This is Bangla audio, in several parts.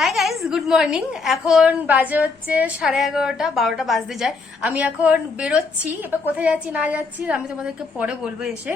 Hi guys, good morning. এখন বাজে হচ্ছে 11:30, 12টা বাজতে যায়। আমি এখন বেরোচ্ছি। এবার কোথায় যাচ্ছি না যাচ্ছি আমি তোমাদেরকে পরে বলবো এসে।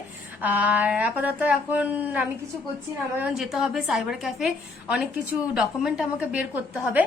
আর আপাতত এখন আমি কিছু করছি না, আমার এখন যেতে হবে সাইবার ক্যাফে। অনেক কিছু ডকুমেন্ট আমাকে বের করতে হবে।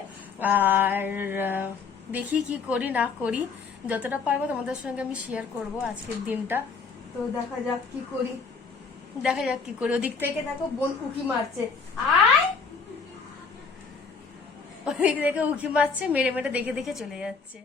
আর দেখি কি করি না করি, যতটা পারবো তোমাদের সঙ্গে আমি শেয়ার করব আজকের দিনটা। তো দেখা যাক কি করি, ওদিক থেকে দেখো বোন উকি মারছে, আয় ওদিক থেকে উকি মারছে, মেরে মেরে দেখে দেখে চলে যাচ্ছে।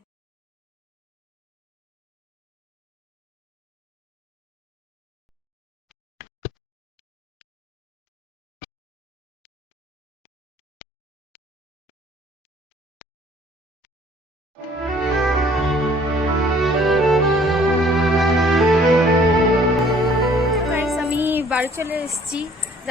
আমি বাড়ি চলে এসেছি,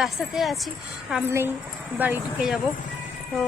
রাস্তাতে আছি, সামনেই বাড়ি ঢুকে যাব। তো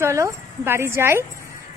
চলো বাড়ি যাই,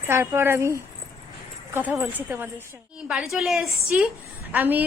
তারপর আমি কথা বলছি তোমাদের সঙ্গে। বাড়ি চলে এসেছি, আমি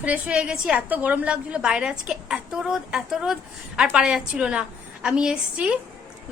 ফ্রেশ হয়ে গেছি। এত গরম লাগছিল বাইরে আজকে, এত রোদ আর পারা যাচ্ছিল না। আমি এসেছি,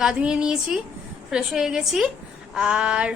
গা ধুয়ে নিয়েছি, ফ্রেশ হয়ে গেছি। আর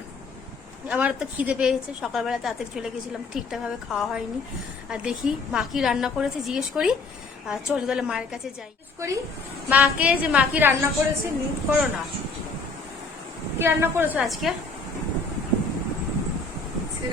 আমার তো খিদে পেয়েছে, সকালবেলা তাড়াতাড়ি চলে গেছিলাম, ঠিকঠাকভাবে খাওয়া হয়নি। আর দেখি মা কি রান্না করেছে জিজ্ঞেস করি। আর চলো তাহলে মায়ের কাছে যাই, জিজ্ঞেস করি মাকে যে মা কি রান্না করেছে। মিউট করো না। কি রান্না করেছো আজকে?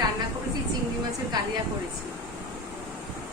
রান্না করেছি চিংড়ি মাছের কালিয়া করেছি,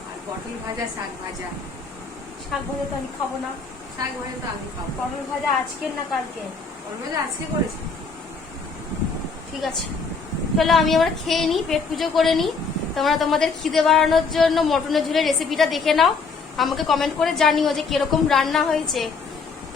আর পটল ভাজা, শাক ভাজা। শাক ভাজা তো আমি খাবো না। শাক ভাজা তো আমি খাবো। পটল ভাজা আজকের না কালকে? পটল ভাজা আজকে করেছি। ঠিক আছে, চলো আমি আবার খেয়ে নিই, পেট পুজো করে নিই। তোমরা তোমাদের খিদে বাড়ানোর জন্য মটনের ঝোলের রেসিপিটা দেখে নাও, আমাকে কমেন্ট করে জানিও যে কিরকম রান্না হয়েছে।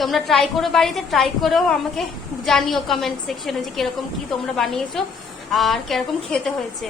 তোমরা ট্রাই করো, বাড়িতে ট্রাই করেও আমাকে জানিও কমেন্ট সেকশনে যে কিরকম কি তোমরা বানিয়েছো আর কিরকম খেতে হয়েছে।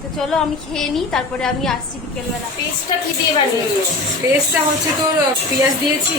তো চলো আমি খেয়ে নিই, তারপরে আমি আসছি বিকেলবেলা। পেস্টটা কি দিয়ে বানিয়েছো? পেস্টটা হচ্ছে তোর পেঁয়াজ দিয়েছি,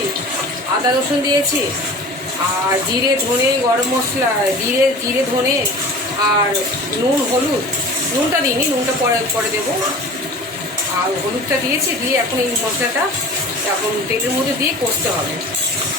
আদা রসুন দিয়েছি, আর জিরে ধনে গরম মশলা, জিরে ধনে, আর নুন হলুদ। নুনটা দিইনি, নুনটা পরে দেবো। আর হলুদটা দিয়েছি, দিয়ে এখন এই মশলাটা এখন তেলের মধ্যে দিয়ে কষতে হবে।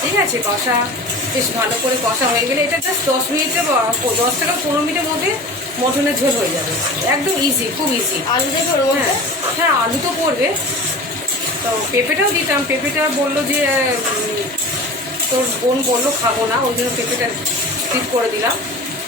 ঠিক আছে, কষা বেশ ভালো করে কষা হয়ে গেলে এটা জাস্ট 10 মিনিটে 10 থেকে 15 মিনিটের মধ্যে মটনের ঝোল হয়ে যাবে। একদম ইজি, খুব ইজি। আলু দেবে ওর মধ্যে? হ্যাঁ, আলু তো পড়বে। তো পেঁপেটাও দিতাম, পেঁপেটা বললো যে তোর বোন বললো খাবো না, ওই জন্য পেঁপেটা স্কিপ করে দিলাম।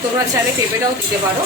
তোমরা চাইলে পেঁপেটাও দিতে পারো,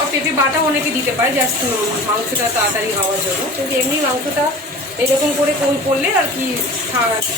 আর পেঁপে বাটাও অনেকে দিতে পারে জাস্ট মাংসটা তাড়াতাড়ি হওয়ার জন্য। কিন্তু এমনি মাংসটা এরকম করে করলে আর কি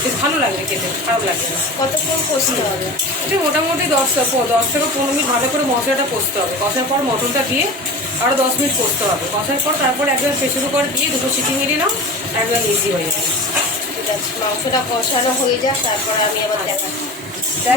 বেশ ভালো লাগবে, খেতে খারাপ লাগবে না। কতক্ষণ কষতে হবে? এটা মোটামুটি 10 থেকে 15 মিনিট ভালো করে মশলাটা কষতে হবে। কষার পর মটনটা দিয়ে আরও 10 মিনিট কষতে হবে। কষার পর তারপর একবার প্রেসার কুকার দিয়ে 2টো সিটি মেরে নাও, একদম ইজি হয়ে যাবে। ঠিক আছে, মাংসটা কষানো হয়ে যাক, তারপরে আমি আবার দেখাচ্ছি।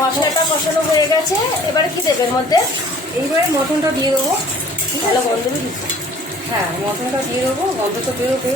মশলাটা কষানো হয়ে গেছে, এবারে কি দেবে এর মধ্যে? এইবারে মটনটা দিয়ে দেবো। ভালো গন্ধ বেরিয়েছে। হ্যাঁ, মটনটা দিয়ে দেবো, গন্ধ তো বেরোবে।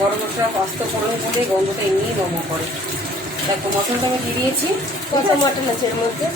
গরম মশলা কষ্ট ফোড়ন করে গন্ধটা এমনিই গম করে। দেখো মটনটা আমি দিয়ে দিয়েছি। কত মটন আছে এর মধ্যে?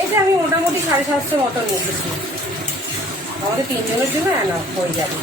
এইটা আমি মোটামুটি 750 মটন নিয়েছি, আমাদের 3 জনের জন্য এনাফ হয়ে যাবে।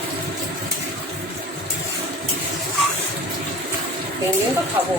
3 জন তো খাবো।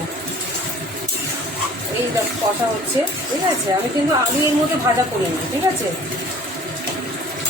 এই কষা হচ্ছে, ঠিক আছে। আমি কিন্তু আলু এর মধ্যে ভাজা করিনি, ঠিক আছে।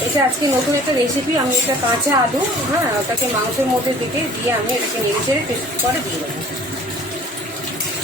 এটা আজকে নতুন একটা রেসিপি। আমি এটা কাঁচা আলু, হ্যাঁ, ওটাকে মাংসের মধ্যে দিয়ে আমি এটাকে নেড়ে চেড়ে টেস্ট করে দিয়ে দেবো।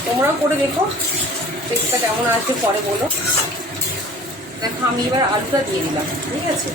তোমরাও করে দেখো, টেস্টটা কেমন আসবে পরে বলো। দেখো আমি এবার আলুটা দিয়ে দিলাম, ঠিক আছে।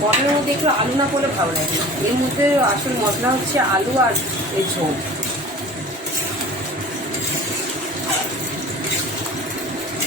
মটনের মধ্যে একটু আলু না করলে ভালো লাগে না। এর মধ্যে আসল মশলা হচ্ছে আলু আর এর ঝোল।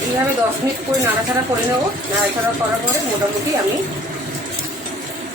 এইভাবে 10 মিনিট করে নাড়াচাড়া করে নেবো। নাড়াচাড়া করার পরে মোটামুটি আমি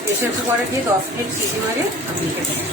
প্রেসার কুকারে দিয়ে 10 মিনিট সিটি মারে আমি রেখে দেবো।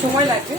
সময় লাগবে,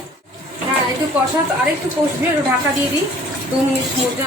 হ্যাঁ, একটু কষা, আর একটু কষবে, একটু ঢাকা দিয়ে দিই। 2 মিনিট মধ্যে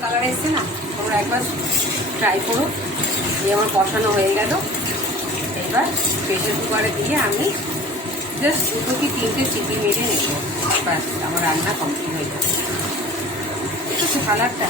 কালার এসছে না, তোমরা একবার ট্রাই করো। দিয়ে আমার কষানো হয়ে গেল। এবার প্রেসার কুকারে দিয়ে আমি জাস্ট 2 কি 3টে সিটি মেরে নেব, ব্যাস আমার রান্না কমপ্লিট হয়ে যাবে। একটু কালারটা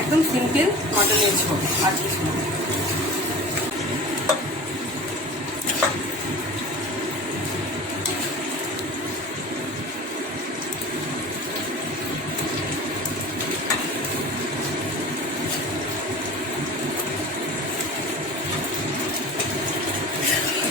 একদম সিম্পল মটনের ঝোল, আর কিছু না।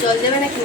জল দেবে নাকি?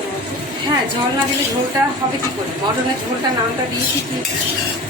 হ্যাঁ, জল না দিলে ঝোলটা হবে কি করে? মটনের ঝোলটা নামটা দিয়েছি কি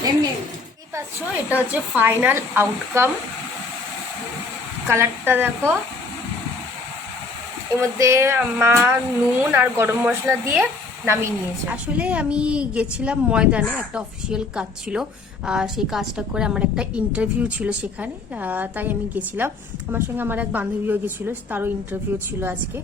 এমনি দেখতেই পাচ্ছ, এটা হচ্ছে ফাইনাল আউটকাম। কালারটা দেখো। এর মধ্যে মা নুন আর গরম মশলা দিয়ে নামিয়ে নিয়েছে। আসলে আমি গেছিলাম ময়দানে, একটা অফিসিয়াল কাজ ছিল, সেই কাজটা করে আমার একটা ইন্টারভিউ ছিল সেখানে, তাই আমি গেছিলাম। আমার সঙ্গে আমার এক বান্ধবীও গেছিলো, তারও ইন্টারভিউ ছিল আজকে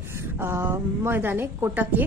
ময়দানে কোটাকে।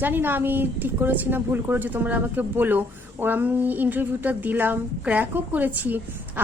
জানি না আমি ঠিক করেছি না ভুল করেছি, তোমরা আমাকে বলো। ওরা আমি ইন্টারভিউটা দিলাম, ক্র্যাকও করেছি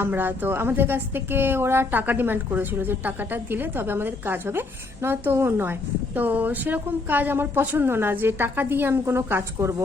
আমরা। তো আমাদের কাছ থেকে ওরা টাকা ডিমান্ড করেছিল যে টাকাটা দিলে তবে আমাদের কাজ হবে, নয়তো নয়। তো সেরকম কাজ আমার পছন্দ না যে টাকা দিয়ে আমি কোনো কাজ করব।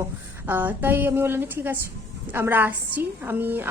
তাই আমি বললাম ঠিক আছে, আমরা আসছি,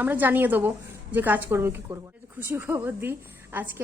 আমরা জানিয়ে দেবো যে কাজ করবো কি করবো। খুশি খবর দিই, আজকে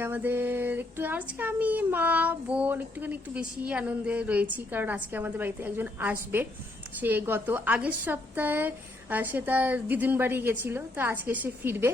আমি মা বোন একটু বেশি আনন্দে রয়েছি, কারণ আজকে আমাদের বাড়িতে একজন আসবে। সে আগের সপ্তাহে সে তার দিদুন বাড়ি গেছিল, তো আজকে সে ফিরবে।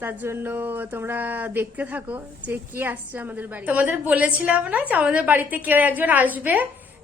তার জন্য তোমরা দেখতে থাকো যে কে আসছে আমাদের বাড়ি। তোমাদের বলেছিলাম না যে আমাদের বাড়িতে কেউ একজন আসবে,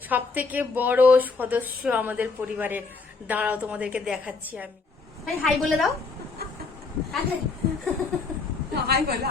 সব থেকে বড় সদস্য আমাদের পরিবারের। দাঁড়াও, তোমাদেরকে দেখাচ্ছি আমি। হাই বলে দাও। হাই বলো,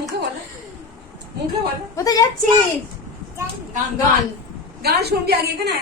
মুখে বলো। কোথায় যাচ্ছিস? গান শুনবি আগে এখানে।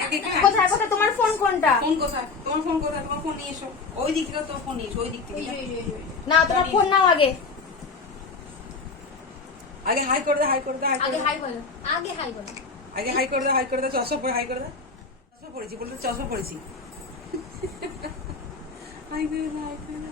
কোথায় কোথায়? তোমার ফোন কোনটা? ফোন কোথায়? তোমার ফোন কোথায়? তোমার ফোন নিয়ে এসো। ওই দিক থেকে তোমার ফোন নিয়ে এসো, ওই দিক থেকে। না, তোমার ফোন নাও আগে। আগে হাই করে দে, হাই করে দে, আগে হাই বলো, আগে হাই বলো। আগে হাই করে দে, হাই করে দে। চশমা পরে হাই করে দে। চশমা পরেছি, বলতে চশমা পরেছি। হাই করে দে, হাই করে দে।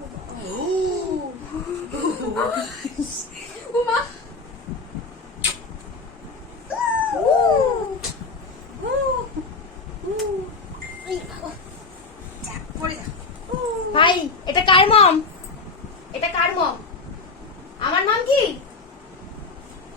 উমা ভাই, এটা কার মম? এটা কার মম? আমার নাম কি?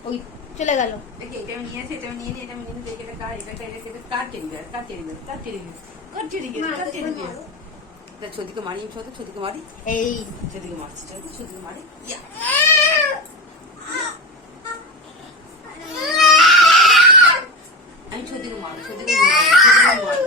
ওই চলে গেল। দেখি এটা আমি নিয়ে আসি, এটা আমি নিয়ে নিই, এটা আমি নিয়ে নিই। এটা কার? এটা কার টেডি বিয়ার? কার টেডি বিয়ার? কার টেডি বিয়ার? কার টেডি বিয়ার? কার টেডি বিয়ার? এটা ছদিকে মারি, ছদিকে মারি। এই ছদিকে মারছি, ছদিকে মারি। ইয়া, আমি ছদিকে মারো, ছদিকে মারো।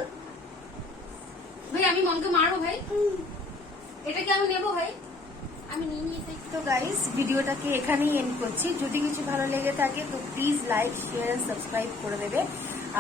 ভাই, আমি মমকে মারবো ভাই? এটা কি আমি নেবো ভাই? আমি নিয়ে নিয়ে। তো গাইস, ভিডিওটাকে এখানেই এন্ড করছি। যদি কিছু ভালো লেগে থাকে তো প্লিজ লাইক, শেয়ার, সাবস্ক্রাইব করে দেবে।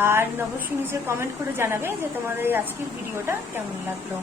আর অবশ্যই নিচে কমেন্ট করে জানাবে যে তোমাদের এই আজকের ভিডিওটা কেমন লাগলো।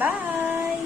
বাই।